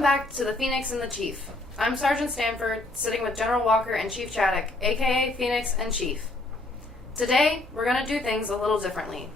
Welcome back to the Phoenix and the Chief. I'm Sergeant Stanford, sitting with General Walker and Chief Chaddock, aka Phoenix and Chief. Today, we're going to do things a little differently.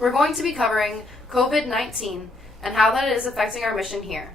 We're going to be covering COVID-19 and how that is affecting our mission here.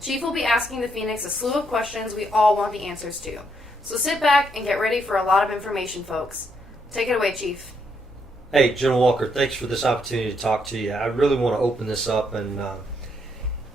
Chief will be asking the Phoenix a slew of questions we all want the answers to. So sit back and get ready for a lot of information, folks. Take it away, Chief. Hey, General Walker, thanks for this opportunity to talk to you. I really want to open this up and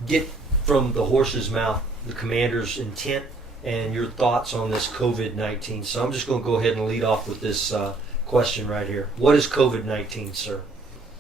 get from the horse's mouth the commander's intent and your thoughts on this COVID-19. So I'm just going to go ahead and lead off with this question right here. What is COVID-19, sir?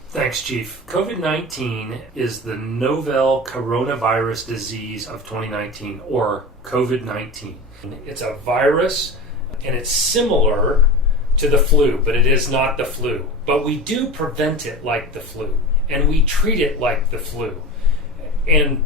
Thanks, Chief. COVID-19 is the novel coronavirus disease of 2019, or COVID-19. It's a virus, and it's similar to the flu, but it is not the flu. But we do prevent it like the flu, and we treat it like the flu. And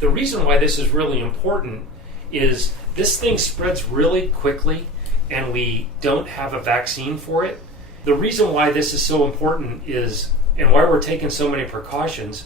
the reason why this is really important is this thing spreads really quickly, and we don't have a vaccine for it. The reason why this is so important is, and why we're taking so many precautions,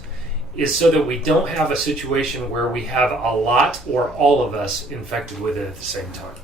is so that we don't have a situation where we have a lot or all of us infected with it at the same time.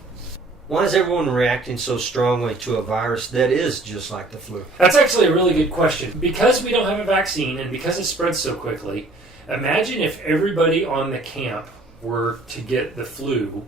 Why is everyone reacting so strongly to a virus that is just like the flu? That's actually a really good question. Because we don't have a vaccine and because it spreads so quickly, imagine if everybody on the camp were to get the flu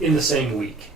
in the same week.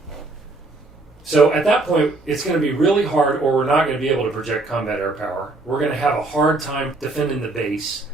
So at that point, it's going to be really hard, or we're not going to be able to project combat air power. We're going to have a hard time defending the base.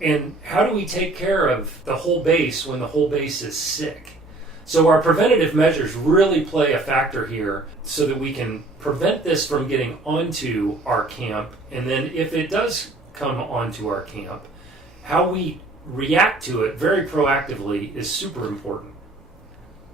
And how do we take care of the whole base when the whole base is sick? So our preventative measures really play a factor here so that we can prevent this from getting onto our camp. And then if it does come onto our camp, how we react to it very proactively is super important.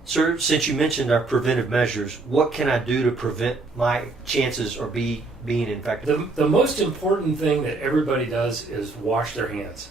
Sir, since you mentioned our preventive measures, what can I do to prevent my chances of being infected? The most important thing that everybody does is wash their hands.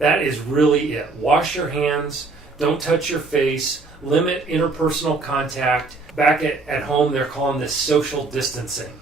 That is really it. Wash your hands. Don't touch your face. Limit interpersonal contact. Back at home, they're calling this social distancing.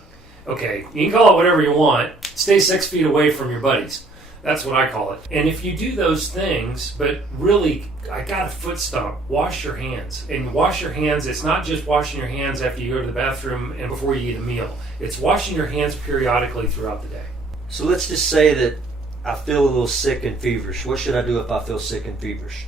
Okay, you can call it whatever you want. Stay 6 feet away from your buddies. That's what I call it. And if you do those things, but really, I got a foot stomp, wash your hands. And wash your hands, it's not just washing your hands after you go to the bathroom and before you eat a meal. It's washing your hands periodically throughout the day. So let's just say that I feel a little sick and feverish. What should I do if I feel sick and feverish?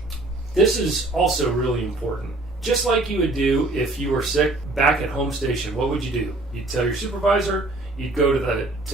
This is also really important. Just like you would do if you were sick back at home station, what would you do? You'd tell your supervisor, you'd go to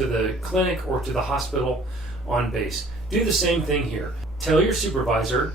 the clinic or to the hospital on base. Do the same thing here. Tell your supervisor,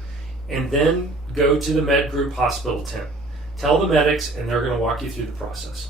and then go to the med group hospital tent. Tell the medics, and they're going to walk you through the process.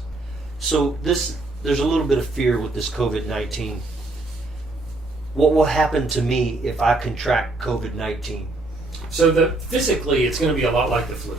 So there's a little bit of fear with this COVID-19. What will happen to me if I contract COVID-19? So physically, it's going to be a lot like the flu.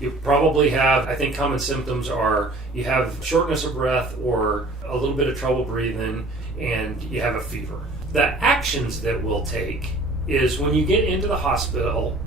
You probably have, I think common symptoms are you have shortness of breath or a little bit of trouble breathing, and you have a fever. The actions that we'll take is when you get into the hospital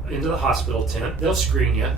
tent, they'll screen you,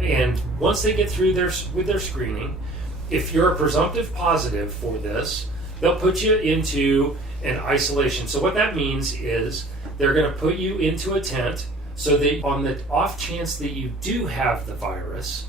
and once they get through with their screening, if you're a presumptive positive for this, they'll put you into an isolation. So what that means is they're going to put you into a tent so that on the off chance that you do have the virus,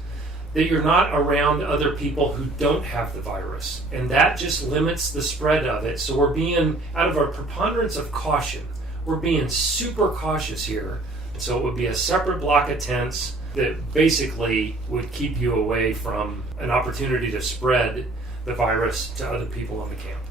that you're not around other people who don't have the virus. And that just limits the spread of it. So we're being, out of our preponderance of caution, we're being super cautious here. So it would be a separate block of tents that basically would keep you away from an opportunity to spread the virus to other people on the camp.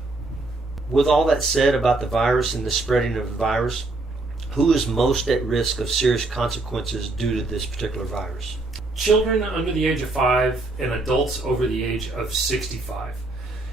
With all that said about the virus and the spreading of the virus, who is most at risk of serious consequences due to this particular virus? Children under the age of 5 and adults over the age of 65.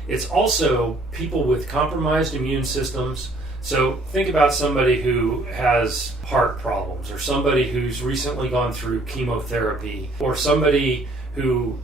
It's also people with compromised immune systems. So think about somebody who has heart problems, or somebody who's recently gone through chemotherapy, or somebody who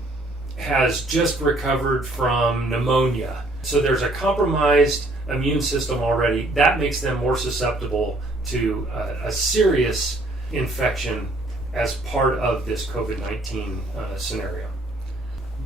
has just recovered from pneumonia. So there's a compromised immune system already. That makes them more susceptible to a serious infection as part of this COVID-19 scenario.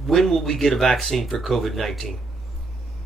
When will we get a vaccine for COVID-19?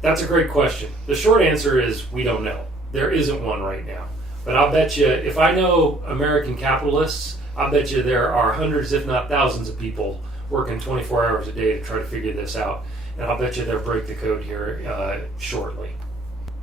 That's a great question. The short answer is we don't know. There isn't one right now. But I'll bet you, if I know American capitalists, I bet you there are hundreds, if not thousands, of people working 24 hours a day to try to figure this out. And I'll bet you they'll break the code here shortly.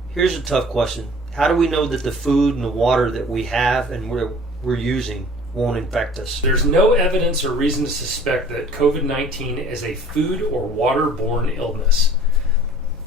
Here's a tough question. How do we know that the food and the water that we have and we're using won't infect us? There's no evidence or reason to suspect that COVID-19 is a food or waterborne illness.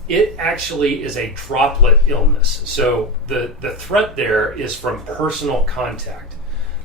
It actually is a droplet illness. So the threat there is from personal contact.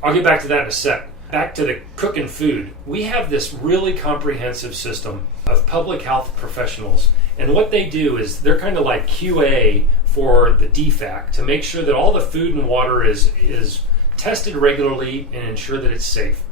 I'll get back to that in a sec. Back to the cooking food. We have this really comprehensive system of public health professionals. And what they do is they're kind of like QA for the DFAC to make sure that all the food and water is tested regularly and ensure that it's safe.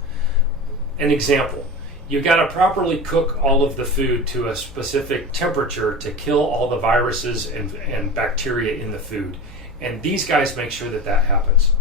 An example, you've got to properly cook all of the food to a specific temperature to kill all the viruses and bacteria in the food. And these guys make sure that that happens.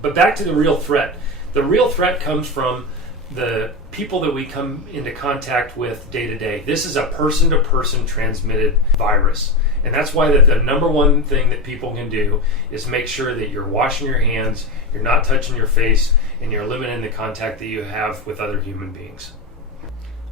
But back to the real threat. The real threat comes from the people that we come into contact with day to day. This is a person-to-person transmitted virus. And that's why the number one thing that people can do is make sure that you're washing your hands, you're not touching your face, and you're limiting the contact that you have with other human beings.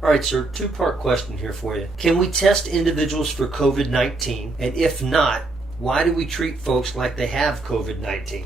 All right, sir, two-part question here for you. Can we test individuals for COVID-19? And if not, why do we treat folks like they have COVID-19?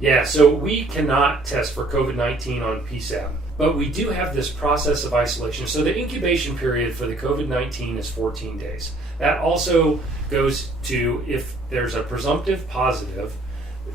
Yeah, so we cannot test for COVID-19 on PSAB, but we do have this process of isolation. So the incubation period for the COVID-19 is 14 days. That also goes to if there's a presumptive positive,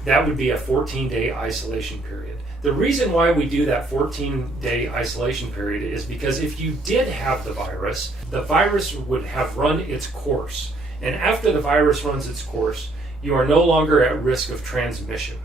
that would be a 14-day isolation period. The reason why we do that 14-day isolation period is because if you did have the virus would have run its course. And after the virus runs its course, you are no longer at risk of transmission.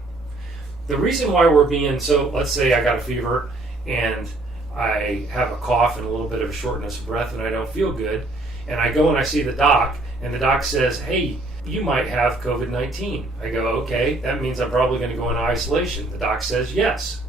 The reason why we're being so, let's say I got a fever and I have a cough and a little bit of a shortness of breath and I don't feel good, and I go and I see the doc, and the doc says, hey, you might have COVID-19. I go, okay, that means I'm probably going to go into isolation. The doc says, yes.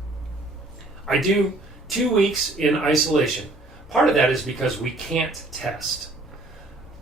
I do 2 weeks in isolation. Part of that is because we can't test.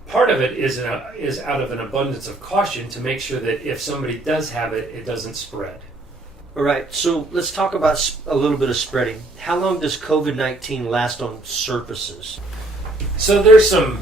Part of it is out of an abundance of caution to make sure that if somebody does have it, it doesn't spread. All right, so let's talk about a little bit of spreading. How long does COVID-19 last on surfaces? So there's some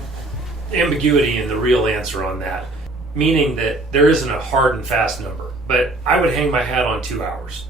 ambiguity in the real answer on that, meaning that there isn't a hard and fast number, but I would hang my hat on 2 hours.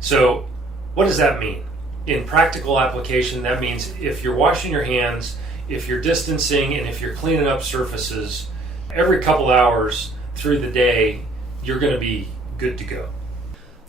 So what does that mean? In practical application, that means if you're washing your hands, if you're distancing, and if you're cleaning up surfaces, every couple hours through the day, you're going to be good to go.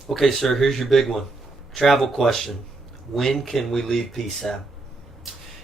Okay, sir, here's your big one. Travel question. When can we leave PSAB?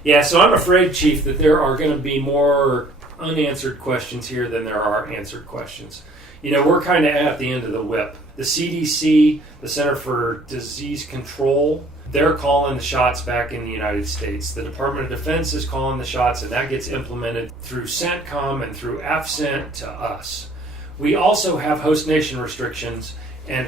Yeah, so I'm afraid, Chief, that there are going to be more unanswered questions here than there are answered questions. You know, we're kind of at the end of the whip. The CDC, the Center for Disease Control, they're calling the shots back in the United States. The Department of Defense is calling the shots, and that gets implemented through CENTCOM and through AFCENT to us. We also have host nation restrictions and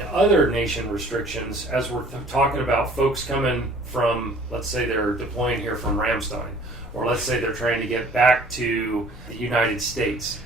other nation restrictions as we're talking about folks coming from, let's say they're deploying here from Ramstein, or let's say they're trying to get back to the United States.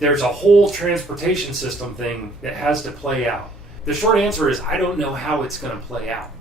There's a whole transportation system thing that has to play out. The short answer is I don't know how it's going to play out.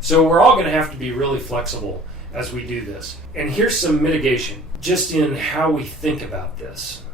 So we're all going to have to be really flexible as we do this. And here's some mitigation, just in how we think about this.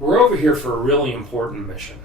We're over here for a really important mission.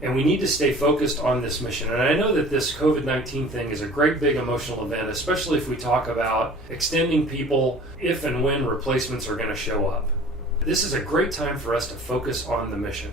And we need to stay focused on this mission. And I know that this COVID-19 thing is a great big emotional event, especially if we talk about extending people if and when replacements are going to show up. This is a great time for us to focus on the mission.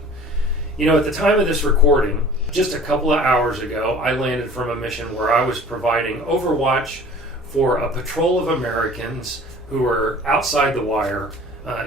You know, at the time of this recording, just a couple of hours ago, I landed from a mission where I was providing overwatch for a patrol of Americans who were outside the wire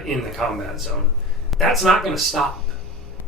in the combat zone. That's not going to stop.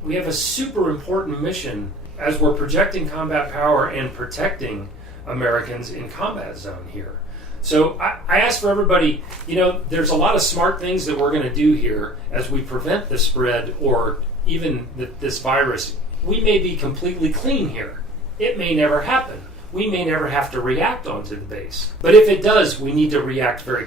We have a super important mission as we're projecting combat power and protecting Americans in combat zone here. So I ask for everybody, you know, there's a lot of smart things that we're going to do here as we prevent the spread or even this virus. We may be completely clean here. It may never happen. We may never have to react onto the base. But if it does, we need to react very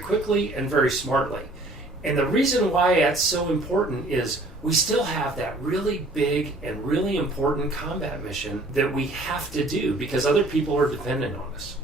quickly and very smartly. And the reason why that's so important is we still have that really big and really important combat mission that we have to do because other people are dependent on us.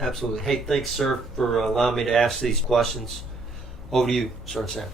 Absolutely. Hey, thanks, sir, for allowing me to ask these questions. Over to you, Sergeant Sam.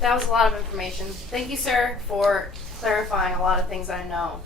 That was a lot of information. Thank you, sir, for clarifying a lot of things that I know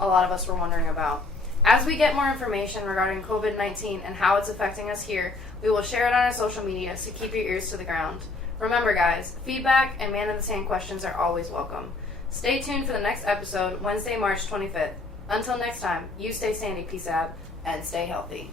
a lot of us were wondering about. As we get more information regarding COVID-19 and how it's affecting us here, we will share it on our social media, so keep your ears to the ground. Remember, guys, feedback and man-in-the-sand questions are always welcome. Stay tuned for the next episode, Wednesday, March 25th. Until next time, you stay sandy, PSAB, and stay healthy.